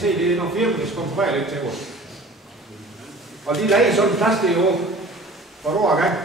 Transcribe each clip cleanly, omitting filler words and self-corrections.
se, det er nogle firma, der skal konkurrere lidt til os. Og de leger sådan en plads, det er jo for et år ad gang.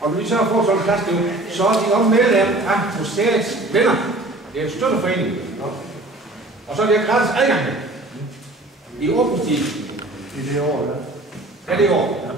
Og når de så får sådan en plads, det er jo, så er de også medlem af museets venner. Det er en støtteforening. Og så er det gratis adgang i åbningstid. I det år, ja. Ja, det er år. Ja.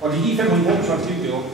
Og de giver 500 kroner sådan et det år.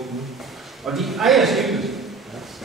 Og de ejer skibet.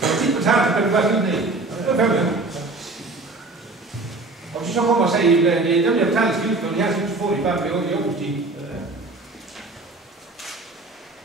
Og de betaler, så kan du bare skibet ned. Det er 500. Og hvis de så kommer og siger, at dem, der betaler skibet, og de her skibet, så får de bare i åbningstid.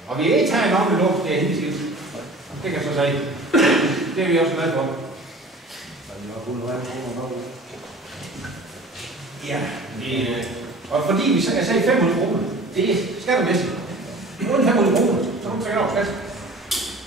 Og vi er ikke taget nogen med luft, det er helt skidt. Det kan jeg så sige. Det er vi også glade for. Ja, og fordi vi sagde 500 kroner, det er skattemæssigt. Uden 500 kroner, så du tager over skat.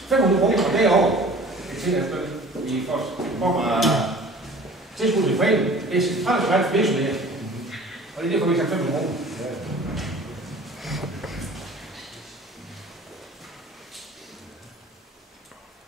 500 kroner derovre, det er til at vi får tilskud til foreningen. Det er fradragsret for virksomheder. Og det er derfor, vi tager 500 kroner.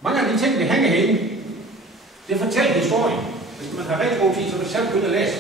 Mange af de ting, der hænger herinde, det fortæller historien. Hvis man har rigtig god tid, så vil man selv begynde at læse.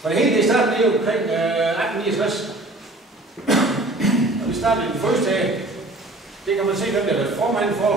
For det hele det startede jo omkring 1869. Og det startede den første dag. Det kan man se, hvem der er formand for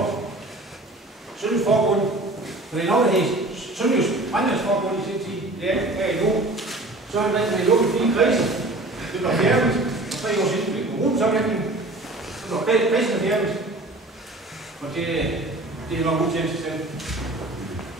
Sønderjysk Forbund. For det er noget, der hedder Sønderjysk Brandmandsforbund i sin tid. Det er her i Nord. Så har man lukket 4 kredse. Det var fjernet. Og 3 år siden blev kommunesammenlægning. Så var kredsen fjernet. Og det er nok udtjent til.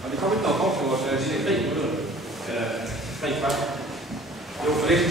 Og det kom ikke nok op til vores sidste 3 minutter. Eller 3 kvart. Det var for lidt.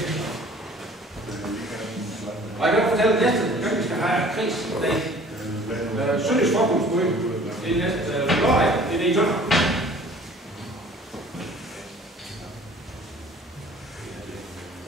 Og jeg kan fortælle, at næste gang vi skal have kris i dag. Sønderjysk Forbundsmøde. Det er næste lørdag. Det er det i Tønder.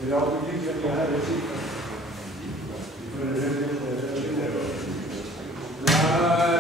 Det er også vigtigt, at jeg har det til.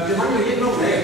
Det mangler ikke nogen her.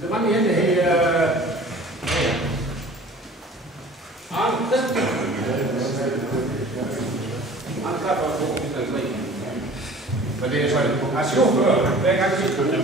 Det mangler ikke her. Arne Christensen. Han er klar for at få det. Men det er sådan en aktionfører. Hver gang vi skal det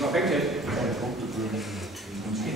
var penge til.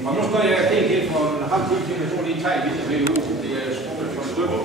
Og nu står jeg helt for en halv tid til, at jeg tror, det er 3 liter ved uge. Det er sprunget for et stykke.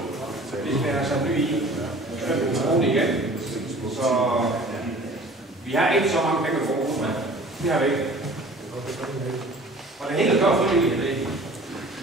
Det skal jeg så ny i. Igen. Så vi har ikke så mange penge for men det har vi ikke. Og det hele gør frivilligt.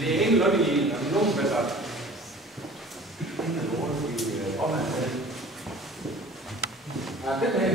Det er ikke løn i nogen som helst. Ja, den her.